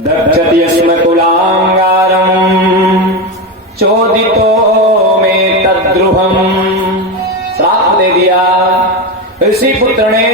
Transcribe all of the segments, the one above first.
दक्षति स्म कुलांगारम चोदितो में तद्रुहम। श्राप दे दिया ऋषि पुत्र ने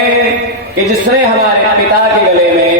कि जिसने हमारे पिता के गले में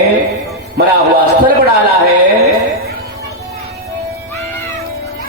मरा हुआ सर्प डाला है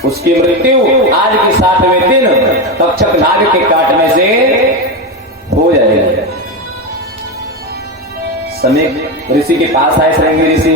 उसकी मृत्यु आज के 7वें दिन तक्षक नाग के काटने से हो जाएगी। समय ऋषि के पास आए श्रृंगी ऋषि,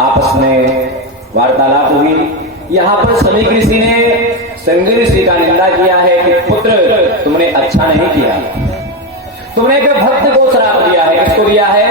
आपस में वार्तालाप हुई। यहां पर समीक ऋषि ने श्रृंगी ऋषि का निंदा किया है कि पुत्र तुमने अच्छा नहीं किया, तुमने एक भक्त को श्राप दिया है। किसको दिया है?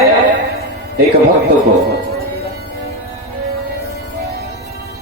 एक भक्त को।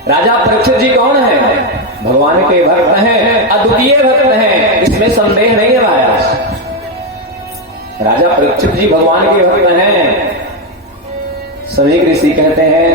राजा परीक्षित जी कौन है? भगवान के भक्त हैं, अद्वितीय भक्त हैं, इसमें संदेह नहीं है महाराज। राजा परीक्षित जी भगवान के भक्त हैं। समीक ऋषि कहते हैं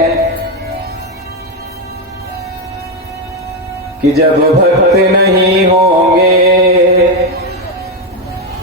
कि जब भक्त नहीं होंगे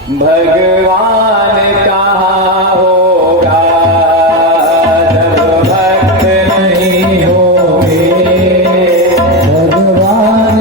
भगवान कहाँ होगा। जब भक्त नहीं होंगे भगवान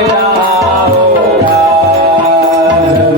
कहाँ होगा। जब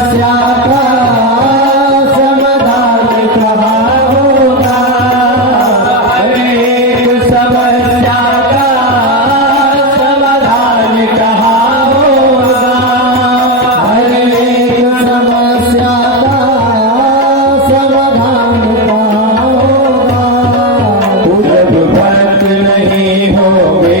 भक्त नहीं होंगे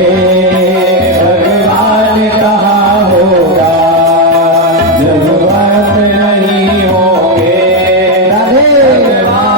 भगवान कहाँ होगा। जब भक्त नहीं होंगे भगवान कहाँ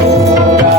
होगा।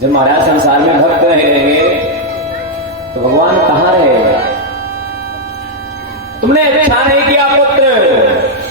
जब महाराज संसार में भक्त रहेंगे तो भगवान कहां रहेगा? तुमने अच्छा नहीं किया पुत्र।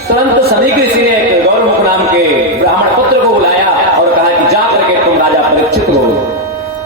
तुरंत समीक ऋषि ने एक गौरमुख नाम के ब्राह्मण पुत्र को बुलाया और कहा कि जा करके तुम राजा परीक्षित को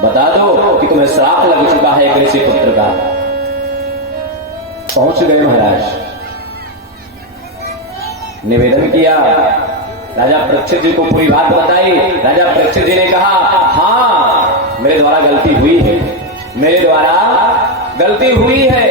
बता दो कि तुम्हें श्राप लग चुका है एक ऋषि पुत्र का। पहुंच गए महाराज, निवेदन किया, राजा परीक्षित जी को पूरी बात बताई। राजा परीक्षित जी ने कहा हाँ मेरे द्वारा गलती हुई है, मेरे द्वारा गलती हुई है,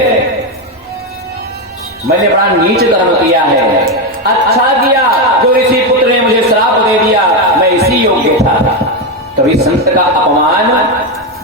मैंने बड़ा नीच कर्म किया है। अच्छा किया जो ऋषि पुत्र ने मुझे श्राप दे दिया, मैं इसी योग्य था। कभी संत का अपमान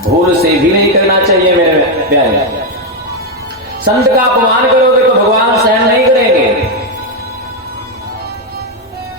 भूल से भी नहीं करना चाहिए मेरे प्यारे। संत का अपमान करोगे तो भगवान सहन नहीं करेंगे।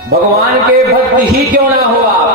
भगवान के भक्त ही क्यों ना हो आप।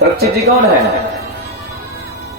परीक्षित जी कौन है?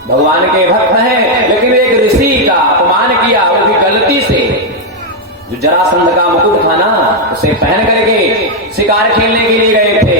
भगवान के भक्त हैं, लेकिन एक ऋषि का अपमान किया, वो भी गलती से। जो जरासंध का मुकुट था ना, उसे पहन करके शिकार खेलने के लिए गए थे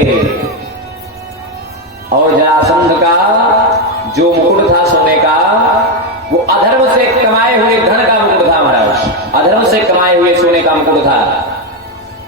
और जरासंध का जो मुकुट था सोने का, वो अधर्म से कमाए हुए धन का मुकुट था महाराज। अधर्म से कमाए हुए सोने का मुकुट था,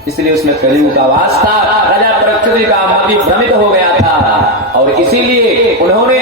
इसलिए उसमें कलयुग का वास था। राजा परीक्षित का मति भ्रमित हो गया था और इसीलिए उन्होंने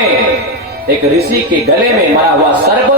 एक ऋषि के गले में मरा हुआ सर्प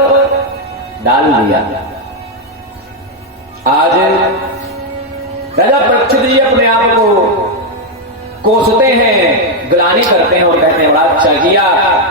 डाल दिया। आज राजा परीक्षित जी अपने आप को कोसते हैं, ग्लानि करते हैं और कहते हैं बड़ा अच्छा किया,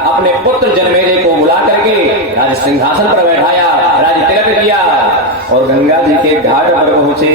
अपने पुत्र जनमेजय को बुला करके राज सिंहासन पर बैठाया, राज तिलक किया और गंगा जी के घाट पर पहुंचे।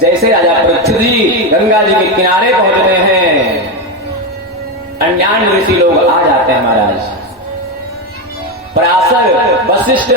जैसे राजा परीक्षित जी गंगा जी के किनारे पहुंचते हैं, अन्यान्य ऋषि लोग आ जाते हैं महाराज। पराशर, वशिष्ठ,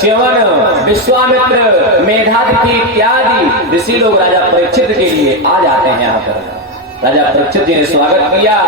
च्यवन, विश्वामित्र, मेधातिथि इत्यादि ऋषि लोग राजा परीक्षित के लिए आ जाते हैं यहाँ पर। राजा परीक्षित जी ने स्वागत किया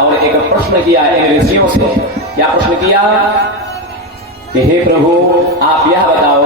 और एक प्रश्न किया इन ऋषियों से। क्या प्रश्न किया कि हे प्रभु आप यह बताओ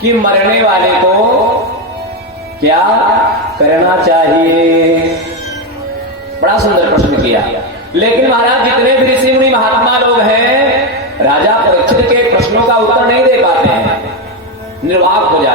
कि मरने वाले को क्या करना चाहिए। बड़ा सुंदर प्रश्न किया, लेकिन महाराज जितने भी ऋषि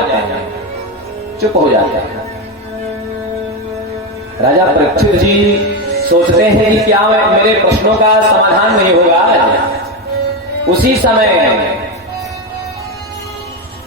जाते हैं, चुप हो जाते हैं। राजा परीक्षित जी सोचते हैं कि क्या मेरे प्रश्नों का समाधान नहीं होगा आज। उसी समय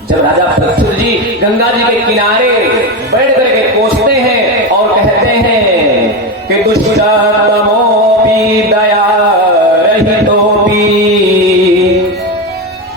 जब राजा परीक्षित जी गंगा जी के किनारे बैठ करके कोसते हैं और कहते हैं कि दुष्टतमोपि दया रहितोपि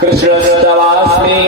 कृष्णस्तवास्मि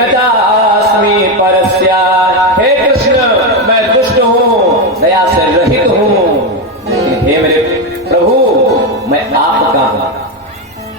न चास्मि परस्या। हे कृष्ण, मैं दुष्ट हूं, दया से रहित हूं, हे मेरे प्रभु मैं आपका हूं।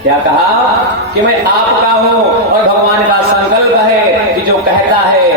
क्या कहा कि मैं आपका हूं, और भगवान का संकल्प है कि जो कहता है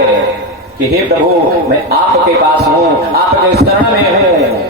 कि हे प्रभु मैं आपके पास हूं, आपके शरण में हूं,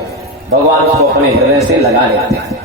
भगवान उसको अपने हृदय से लगा लेते हैं,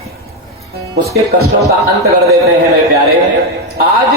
उसके कष्टों का अंत कर देते हैं। मेरे प्यारे, आज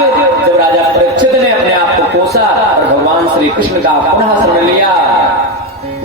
जब राजा परीक्षित ने अपने आप को कोसा और भगवान श्री कृष्ण का पुनः शरण लिया,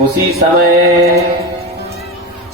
उसी समय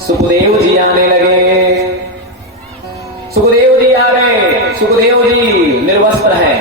सुखदेव जी आने लगे। सुखदेव जी आ गए। सुखदेव जी निर्वस्त्र हैं,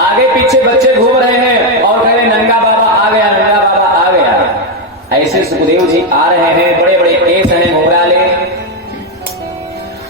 आगे पीछे बच्चे घूम रहे हैं और कह रहे नंगा बाबा आ गया, नंगा बाबा आ गया। ऐसे सुखदेव जी आ रहे हैं, बड़े बड़े केस हैं घुंघराले।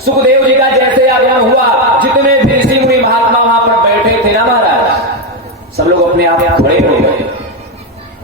सुखदेव जी का जैसे आगमन हुआ, जितने भी ऋषि मुनि महात्मा वहां पर बैठे थे ना महाराज, सब लोग अपने आप खड़े हो गए।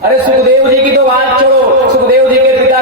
अरे सुखदेव जी की तो बात छोड़ो, सुखदेव जी के पिता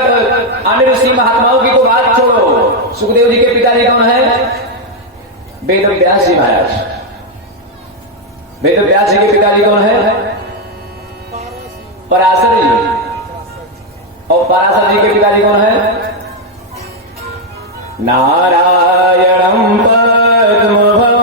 अन्य ऋषि महात्माओं की तो बात छोड़ो, सुखदेव जी के पिताजी कौन है? वेद व्यास जी महाराज। वेद व्यास जी के पिताजी कौन है? पराशर जी। और पराशर जी के पिताजी कौन है? नारायणं पद्मभं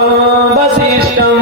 वसिष्ठं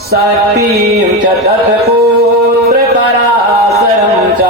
शक्तिं च तत्पुत्र पराशरं च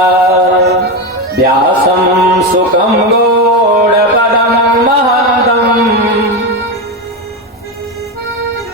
व्यासं सुखं गौड़पदं महन्तम्।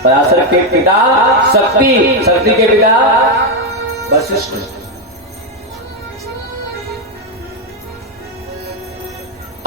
पराशर के पिता शक्ति, शक्ति के पिता वशिष्ठ।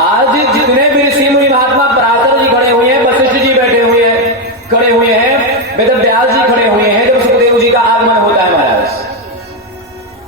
आज जितने भी ऋषि मुनि महात्मा, पराशर जी खड़े हुए हैं, वशिष्ठ जी बैठे हुए हैं, खड़े हुए हैं, वेद व्यास जी खड़े हुए हैं जब सुखदेव जी का आगमन होता है महाराज।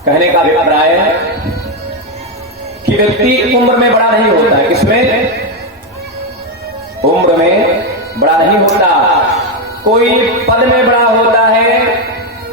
कहने का अभिप्राय है कि व्यक्ति उम्र में बड़ा नहीं होता है। किसमें? उम्र में बड़ा नहीं होता। कोई पद में बड़ा होता है,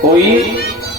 कोई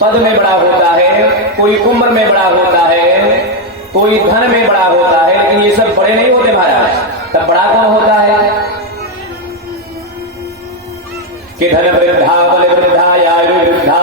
पद में बड़ा होता है, कोई उम्र में बड़ा होता है, कोई धन में बड़ा होता है, लेकिन ये सब बड़े नहीं होते महाराज। तब बड़ा कौन होता है? कि धन वृद्धा बल वृद्धा आयु वृद्धा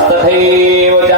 तथैव च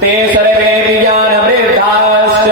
ते सर्वे ज्ञान वृद्धाश्च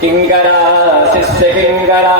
किंकरा शिष्य किंकरा।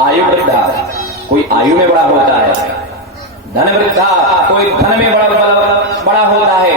आयु वृद्धा, कोई आयु में बड़ा होता है, धन वृद्धा, कोई धन में बड़ा होता है,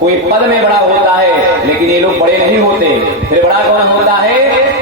कोई पद में बड़ा होता है, लेकिन ये लोग बड़े नहीं होते। फिर बड़ा कौन होता है?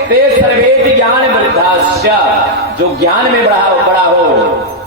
ते सर्वेति ज्ञान वृद्धाश्च, जो ज्ञान में बड़ा हो,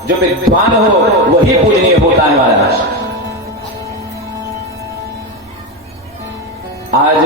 जो विद्वान हो, वही पूजनीय होता है महाराज। आज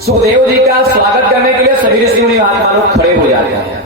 सुखदेव जी का स्वागत करने के लिए सभी ऋषि मुनि महात्मा लोग खड़े हो जाते हैं।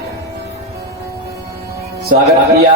स्वागत किया।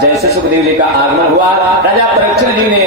जैसे सुखदेव जी का आगमन हुआ, राजा परीक्षित जी ने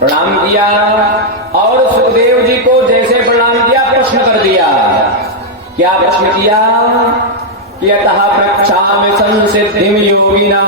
प्रणाम किया और सुखदेव जी को जैसे प्रणाम किया, प्रश्न कर दिया। क्या प्रश्न किया? यतः प्रक्षामि संसिद्धिं योगिनां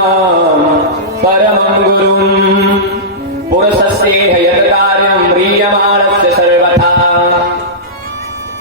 परमं गुरुं पुरुषस्य यत् कार्यं म्रियमाणस्य सर्वथा।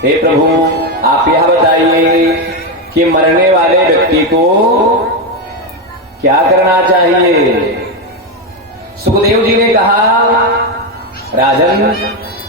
हे प्रभु, आप यह बताइए कि मरने वाले व्यक्ति को क्या करना चाहिए? सुखदेव जी ने कहा, राजन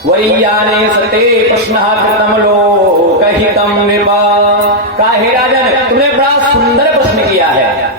वैयाने सते प्रश्न कृतम लोकहितम नृप। कहा, हे राजन, तुमने बड़ा सुंदर प्रश्न किया है।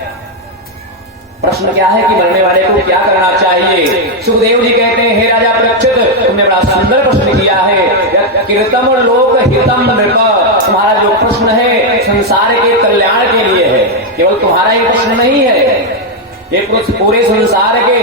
प्रश्न क्या है कि मरने वाले को क्या करना चाहिए? सुखदेव जी कहते हैं, हे राजा परीक्षित, तुमने बड़ा सुंदर प्रश्न किया है। कृतम लोक हितम नृप, तुम्हारा जो प्रश्न है संसार के कल्याण के लिए है। केवल तुम्हारा ये प्रश्न नहीं है, ये पूरे संसार के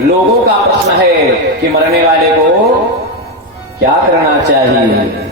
लोगों का प्रश्न है कि मरने वाले को क्या करना चाहिए।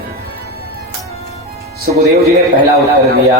सुखदेव जी ने पहला उत्तर दिया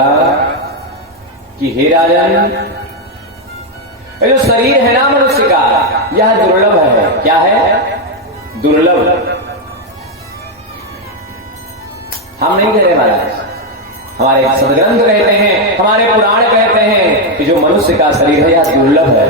कि हे राजन, ये जो शरीर है ना मनुष्य का, यह दुर्लभ है। क्या है? दुर्लभ। हम नहीं कह रहे महाराज, हमारे सदग्रंथ कहते हैं, हमारे पुराण कहते हैं कि जो मनुष्य का शरीर है यह दुर्लभ है।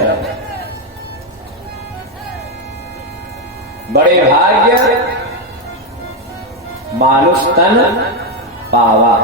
बड़े भाग्य मानुष तन पावा,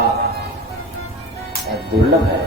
दुर्लभ है।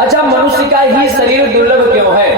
अच्छा, मनुष्य का ही शरीर दुर्लभ क्यों है?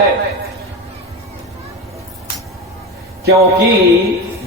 क्योंकि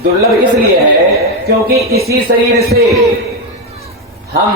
दुर्लभ इसलिए है क्योंकि इसी शरीर से हम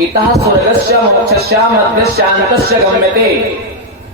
इतः स्वर्गस्य मोक्षस्य मध्यस्य अंतस्य गम्यते।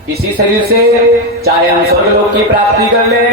इसी शरीर से चाहे हम स्वर्गलोक की प्राप्ति कर लें,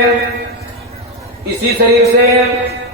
इसी शरीर से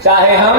चाहे हम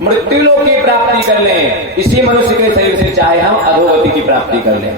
मृत्यु लोक की प्राप्ति कर लें, इसी मनुष्य के शरीर से चाहे हम अधोगति की प्राप्ति कर लें,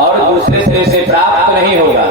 और दूसरे शरीर से प्राप्त नहीं होगा।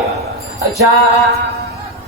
अच्छा,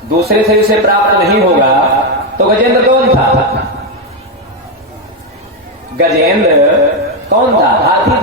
दूसरे शरीर से प्राप्त नहीं होगा तो गजेंद्र कौन था? गजेंद्र कौन था? हाथी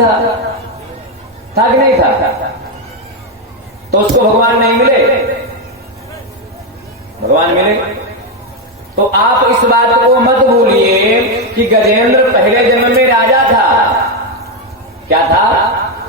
था कि नहीं था? तो उसको भगवान नहीं मिले? भगवान मिले। तो आप इस बात को मत भूलिए कि गजेंद्र पहले जन्म में राजा था। क्या था?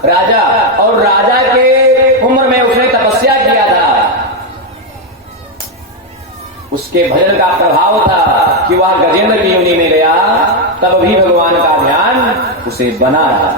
राजा। और राजा के उम्र में उसने तपस्या किया था। उसके भजन का प्रभाव था कि वह गजेंद्र की योनि में गया, तब भी भगवान का ध्यान उसे बना रहा।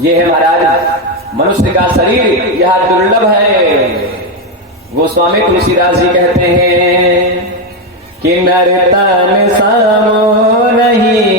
यह है महाराज मनुष्य का शरीर, यह दुर्लभ है। गोस्वामी तुलसीदास जी कहते हैं कि नर तन समो नहीं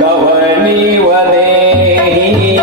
कवनी वदेही,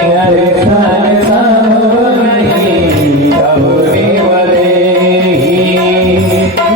नर तन समो नहीं कवनी वदेही,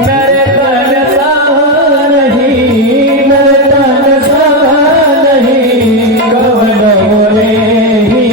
नर तन समो नहीं, नर तन समो नहीं कवन वदेही,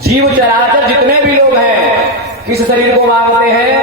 जीव चराचर किस शरीर को मांगते हैं?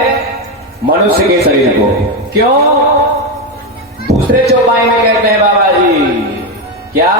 मनुष्य के शरीर को। क्यों? दूसरे चौपाई में कहते हैं बाबा जी, क्या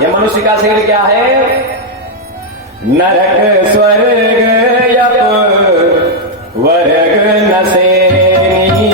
यह मनुष्य का शरीर क्या है? नरक स्वर्ग यप वर्ग नसेनी,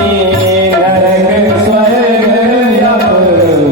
नरक स्वर्ग यप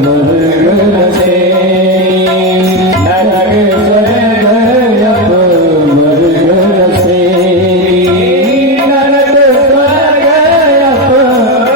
वर्ग नसेनी, नरक स्वर्ग यप वर्ग नसेनी, नरक स्वर्ग यप,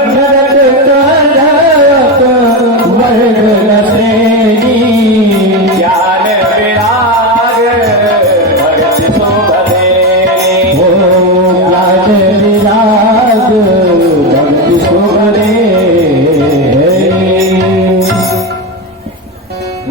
नरक स्वर्ग यप वर्ग नसेनी, ज्ञान विराग भगति शोभ देनी, ज्ञान विराग भक्ति शोभ देनी।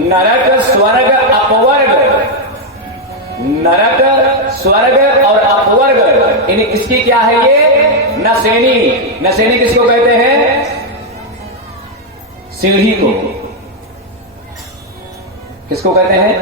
नरक स्वर्ग अपवर्ग, नरक स्वर्ग और अपवर्ग, इसकी क्या है ये? नसेनी। नसेनी किसको कहते हैं? सीढ़ी को। किसको कहते हैं?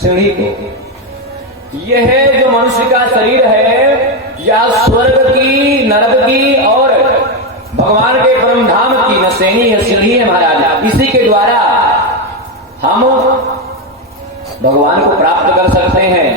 सीढ़ी को। यह है जो मनुष्य का शरीर है, या स्वर्ग की, नरक की और भगवान के परम धाम की नसेनी है, सीढ़ी है महाराज। इसी के द्वारा हम भगवान को प्राप्त कर सकते हैं।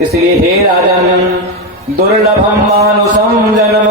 इसलिए हे राजन, दुर्लभम मानुषम जन्म,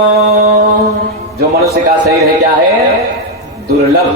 जो मनुष्य का शरीर है क्या है? दुर्लभ।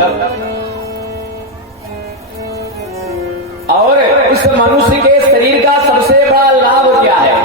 और इस मनुष्य के शरीर का सबसे बड़ा लाभ क्या है?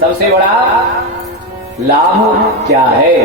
सबसे बड़ा लाभ क्या है?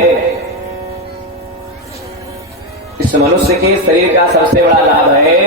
इस मनुष्य के शरीर का सबसे बड़ा लाभ है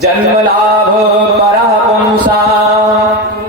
जन्म लाभ परः पुंसा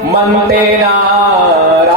मनते नारायण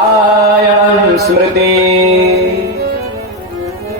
स्मृति।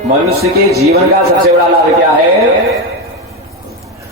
मनुष्य के जीवन का सबसे बड़ा लाभ क्या है?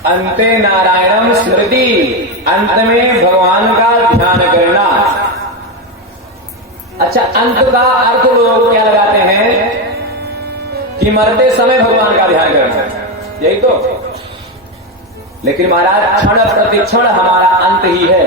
अंते नारायण स्मृति, अंत में भगवान का ध्यान करना। अच्छा, अंत का अर्थ लोग क्या लगाते हैं कि मरते समय भगवान का ध्यान करना, यही तो। लेकिन महाराज क्षण प्रतिक्षण हमारा अंत ही है।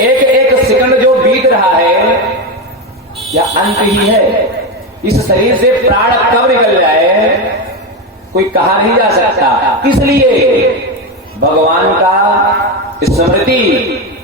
एक एक सेकंड जो बीत रहा है यह अंत ही है। इस शरीर से प्राण कब निकल जाए कोई कहा नहीं जा सकता। इसलिए भगवान का स्मृति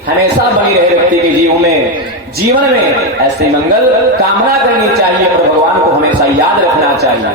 हमेशा बनी रहे व्यक्ति के जीवन में ऐसे मंगल कामना करनी चाहिए और भगवान को हमेशा याद रखना चाहिए।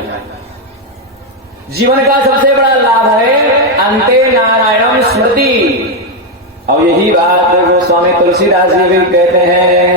जीवन का सबसे बड़ा लाभ है अंते नारायणम स्मृति। और यही बात गोस्वामी तुलसीदास जी भी कहते हैं।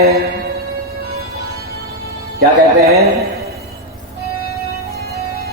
क्या कहते हैं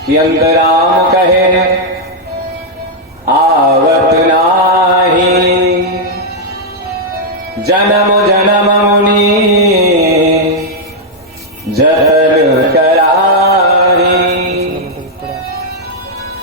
कि अंतराम कहे आवत नाही, जन्म जन्म मुनि जहर कराही।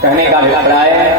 कहने का अभिप्राय है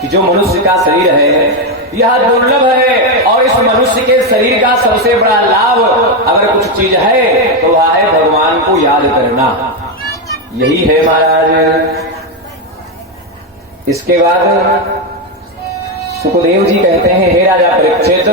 कि जो मनुष्य का शरीर है यह दुर्लभ है और इस मनुष्य के शरीर का सबसे बड़ा लाभ अगर कुछ चीज है तो वह है भगवान को याद करना। यही है महाराज। इसके बाद सुखदेव जी कहते हैं, हे राजा परीक्षित,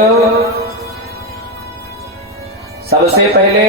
सबसे पहले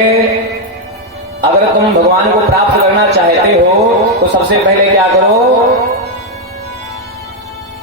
अगर तुम भगवान को प्राप्त करना चाहते हो तो सबसे पहले क्या करो,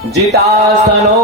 जितासनो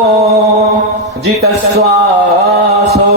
जित श्वासो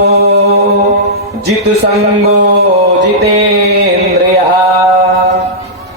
जित संगो जितेंद्रिय।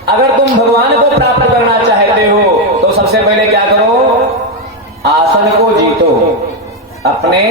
अगर तुम भगवान को प्राप्त करना चाहते हो तो सबसे पहले क्या करो, आसन को जीतो, अपने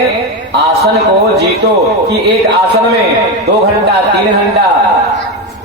आसन को जीतो। कि एक आसन में 2 घंटा 3 घंटा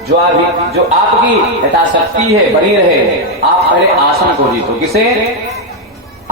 जो आपकी यथाशक्ति है बनी रहे। आप पहले आसन को जीतो। किसे?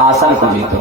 आसन को जीतो।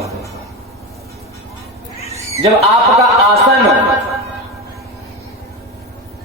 जब आपका आसन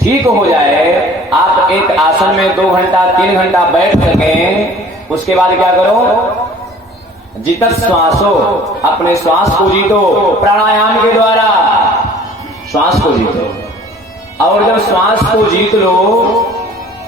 ठीक हो जाए, आप एक आसन में 2 घंटा 3 घंटा बैठ सकें, उसके बाद क्या करो, जितत श्वासो, अपने श्वास को जीतो। प्राणायाम के द्वारा श्वास को जीतो। और जब श्वास को जीत लो,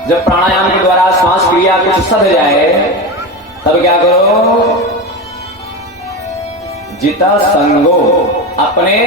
जब प्राणायाम के द्वारा श्वास क्रिया कुछ सध जाए, तब क्या करो, जिता संगो, अपने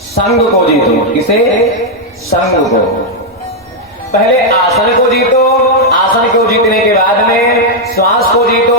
संग को जीतो। किसे? संग को। पहले आसन को जीतो, आसन को जीतने के बाद में श्वास को जीतो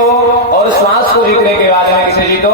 और श्वास को जीतने के बाद में किसे जीतो,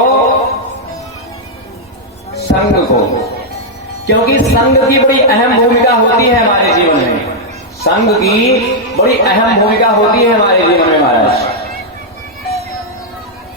संग को। क्योंकि संग की बड़ी अहम भूमिका होती है हमारे जीवन में। संग की बड़ी अहम भूमिका होती है हमारे जीवन में महाराज।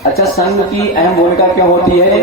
अच्छा, संग की अहम भूमिका क्यों होती है?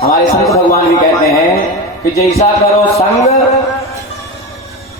हमारे संत भगवान भी कहते हैं कि जैसा करो संग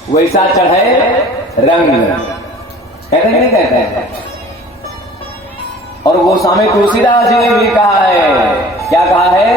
वैसा चढ़े रंग। कहते हैं कि नहीं कहते हैं? और गोस्वामी तुलसीदास जी ने भी कहा है, क्या कहा है,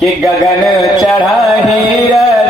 कि गगन चढ़ही रज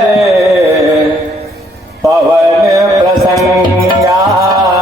पवन प्रसंगा।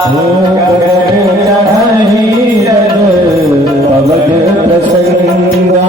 गगन चढ़ही रज पवन प्रसंगा।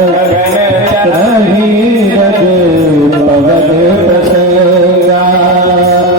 गगन चढ़ही रज पवन प्रसंगा।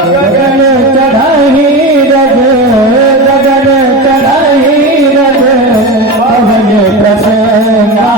गगन चढ़ही रज, गगन चढ़ही रज पवन प्रसंगा।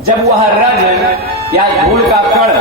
जब वह रज या धूल का कण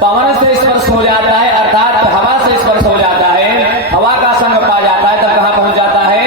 पवन से स्पर्श हो जाता है, अर्थात हवा से स्पर्श हो जाता है, हवा का संग पा जाता है, तब कहां पहुंच जाता है,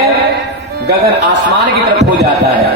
गगन आसमान की तरफ हो जाता है।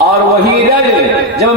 और वही रज जब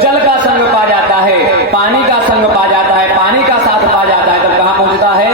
जल का संग पा जाता है, पानी का संग पा जाता है, पानी का साथ पा जाता है, तब कहां पहुंचता है,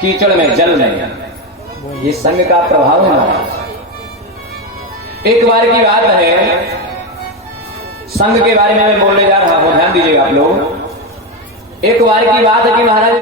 कीचड़ में, जल में। ये संग का प्रभाव है। एक बार की बात है, संघ के बारे में मैं बोलने जा रहा हूं, ध्यान दीजिएगा आप लोग। एक बार की बात है कि महाराज